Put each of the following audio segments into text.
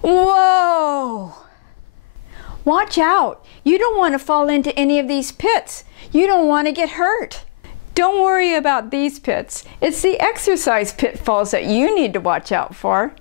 Whoa! Watch out! You don't want to fall into any of these pits. You don't want to get hurt. Don't worry about these pits. It's the exercise pitfalls that you need to watch out for.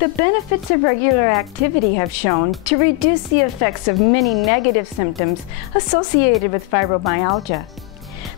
The benefits of regular activity have shown to reduce the effects of many negative symptoms associated with fibromyalgia.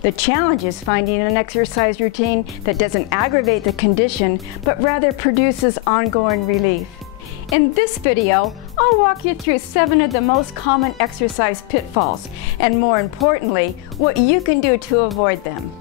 The challenge is finding an exercise routine that doesn't aggravate the condition, but rather produces ongoing relief. In this video, I'll walk you through 7 of the most common exercise pitfalls, and more importantly, what you can do to avoid them.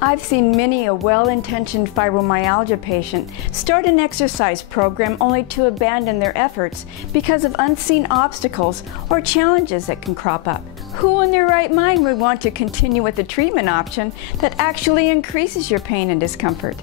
I've seen many a well-intentioned fibromyalgia patient start an exercise program only to abandon their efforts because of unseen obstacles or challenges that can crop up. Who in their right mind would want to continue with a treatment option that actually increases your pain and discomfort?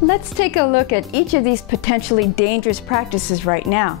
Let's take a look at each of these potentially dangerous practices right now,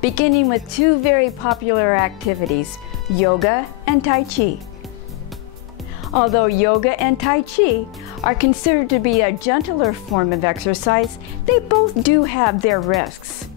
beginning with 2 very popular activities, yoga and Tai Chi. Although yoga and Tai Chi are considered to be a gentler form of exercise, they both do have their risks.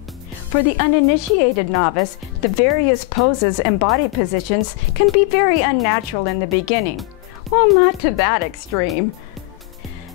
For the uninitiated novice, the various poses and body positions can be very unnatural in the beginning. Well, not to that extreme.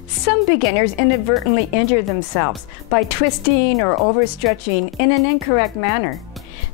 Some beginners inadvertently injure themselves by twisting or overstretching in an incorrect manner.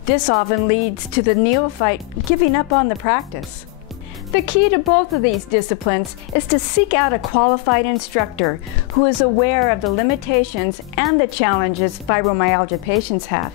This often leads to the neophyte giving up on the practice. The key to both of these disciplines is to seek out a qualified instructor who is aware of the limitations and the challenges fibromyalgia patients have.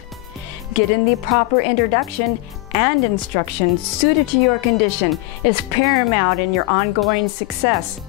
Getting the proper introduction and instruction suited to your condition is paramount in your ongoing success.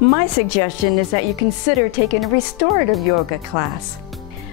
My suggestion is that you consider taking a restorative yoga class.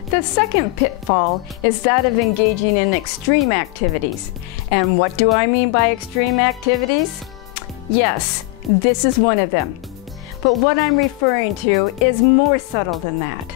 The second pitfall is that of engaging in extreme activities. And what do I mean by extreme activities? Yes, this is one of them. But what I'm referring to is more subtle than that.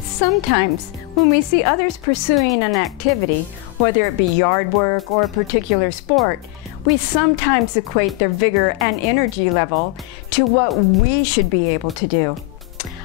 Sometimes, when we see others pursuing an activity, whether it be yard work or a particular sport, we sometimes equate their vigor and energy level to what we should be able to do.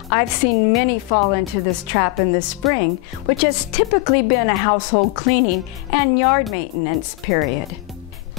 I've seen many fall into this trap in the spring, which has typically been a household cleaning and yard maintenance period.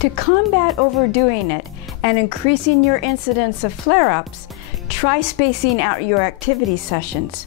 To combat overdoing it and increasing your incidence of flare-ups, try spacing out your activity sessions.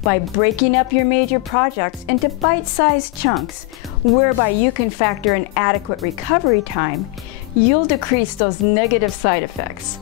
By breaking up your major projects into bite-sized chunks, whereby you can factor in adequate recovery time, you'll decrease those negative side effects.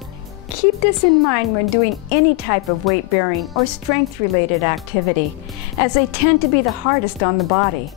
Keep this in mind when doing any type of weight-bearing or strength-related activity, as they tend to be the hardest on the body.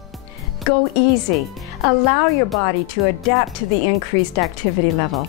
Go easy. Allow your body to adapt to the increased activity level.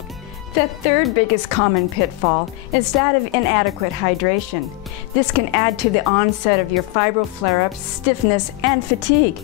The third biggest common pitfall is that of inadequate hydration. This can add to the onset of your fibro flare-ups, stiffness, and fatigue.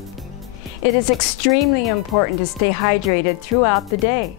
It is extremely important to stay hydrated throughout the day.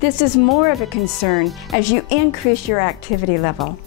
This is more of a concern as you increase your activity level.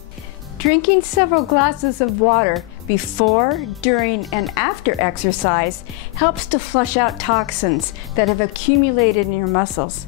Drinking several glasses of water before, during, and after exercise helps to flush out toxins that have accumulated in your muscles.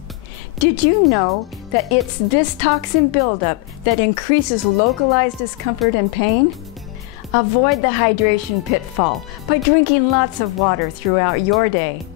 Did you know that it's this toxin buildup that increases localized discomfort and pain? Avoid the hydration pitfall by drinking lots of water throughout your day.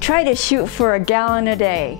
Try to shoot for a gallon a day.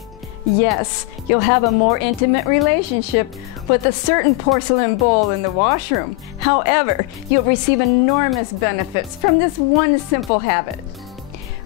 Yes, you'll have a more intimate relationship with a certain porcelain bowl in the washroom. However, you'll receive enormous benefits from this one simple habit.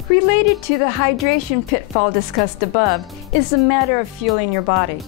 Related to the hydration pitfall discussed above is the matter of fueling your body.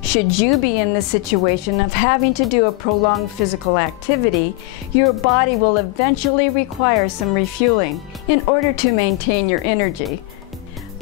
Should you be in the situation of having to do a prolonged physical activity, your body will eventually require some refueling in order to maintain your energy.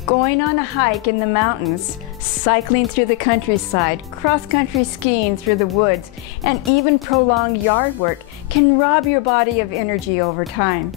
Going on a hike in the mountains, cycling through the countryside, cross-country skiing through the woods, and even prolonged yard work can rob your body of energy over time.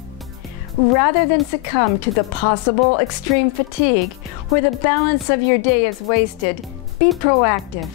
Rather than succumb to the possible extreme fatigue where the balance of your day is wasted, be proactive.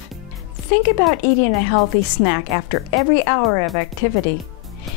Think about eating a healthy snack after every hour of activity.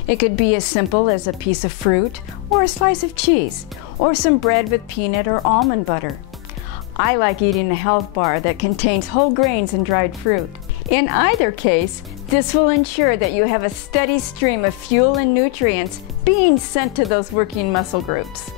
It could be as simple as a piece of fruit or a slice of cheese, or some bread with peanut or almond butter. I like eating a health bar that contains whole grains and dried fruit. In either case, this will ensure that you have a steady stream of fuel and nutrients being sent to those working muscle groups.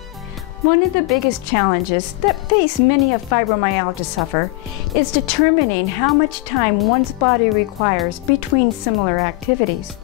One of the biggest challenges that face many of fibromyalgia suffer is determining how much time one's body requires between similar activities.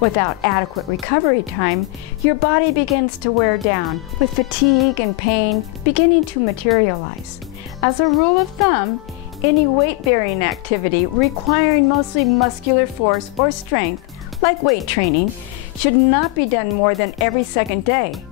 Without adequate recovery time, your body begins to wear down, with fatigue and pain beginning to materialize. As a rule of thumb, any weight-bearing activity requiring mostly muscular force or strength, like weight training, should not be done more than every second day.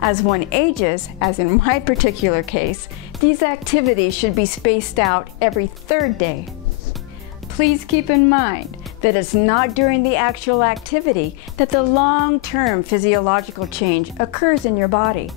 As one ages, as in my particular case, these activities should be spaced out every third day. Please keep in mind that it's not during the actual activity that the long-term physiological change occurs in your body.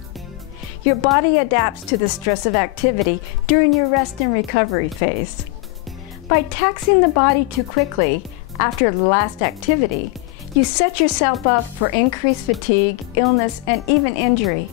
Your body adapts to the stress of activity during your rest and recovery phase. By taxing the body too quickly after the last activity, you set yourself up for increased fatigue, illness, and even injury.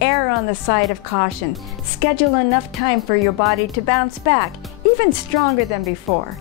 Err on the side of caution. Schedule enough time for your body to bounce back, even stronger than before.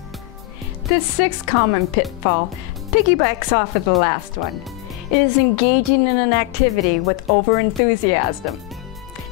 The sixth common pitfall piggybacks off of the last one. It is engaging in an activity with overenthusiasm.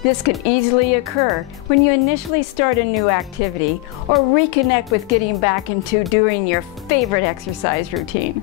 This can easily occur when you initially start a new activity or reconnect with getting back into doing your favorite exercise routine.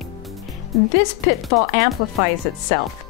This pitfall amplifies itself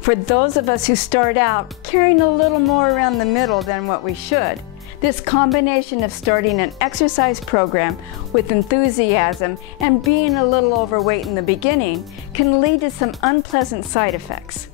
for those of us who start out carrying a little more around the middle than what we should. This combination of starting an exercise program with enthusiasm and being a little overweight in the beginning can lead to some unpleasant side effects.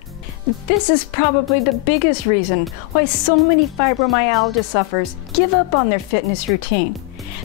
This is probably the biggest reason why so many fibromyalgia sufferers give up on their fitness routine.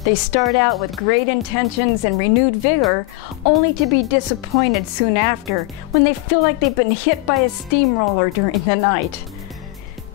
They start out with great intentions and renewed vigor, only to be disappointed soon after when they feel like they've been hit by a steamroller during the night.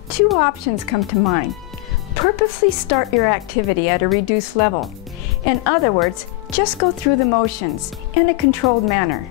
Two options come to mind. Purposely start your activity at a reduced level. In other words, just go through the motions in a controlled manner.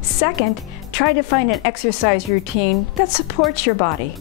Second, try to find an exercise routine that supports your body,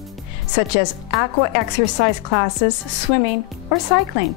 such as aqua exercise classes, swimming, or cycling.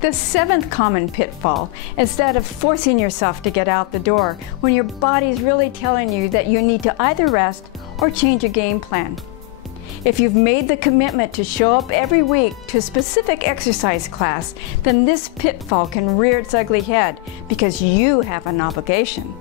The seventh common pitfall is that of forcing yourself to get out the door when your body's really telling you that you need to either rest or change your game plan. If you've made the commitment to show up every week to a specific exercise class, then this pitfall can rear its ugly head because you have an obligation.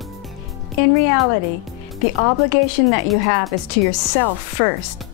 In reality, the obligation that you have is to yourself first.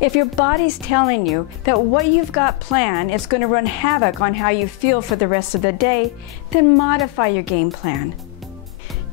If your body's telling you that what you've got planned is going to run havoc on how you feel for the rest of the day, then modify your game plan.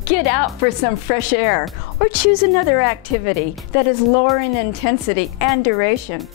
Get out for some fresh air or choose another activity that is lower in intensity and duration.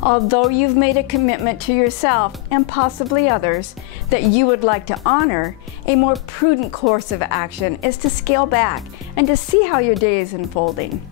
Although you've made a commitment to yourself and possibly others that you would like to honor, a more prudent course of action is to scale back and to see how your day is unfolding.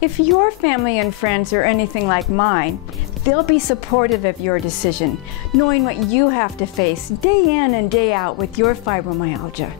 If your family and friends are anything like mine, they'll be supportive of your decision, knowing what you have to face day in and day out with your fibromyalgia.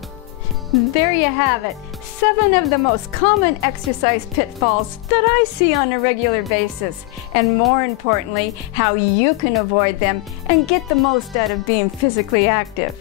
There you have it, 7 of the most common exercise pitfalls that I see on a regular basis, and more importantly, how you can avoid them and get the most out of being physically active.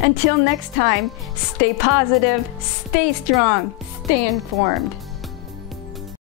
Until next time, stay positive, stay strong, stay informed.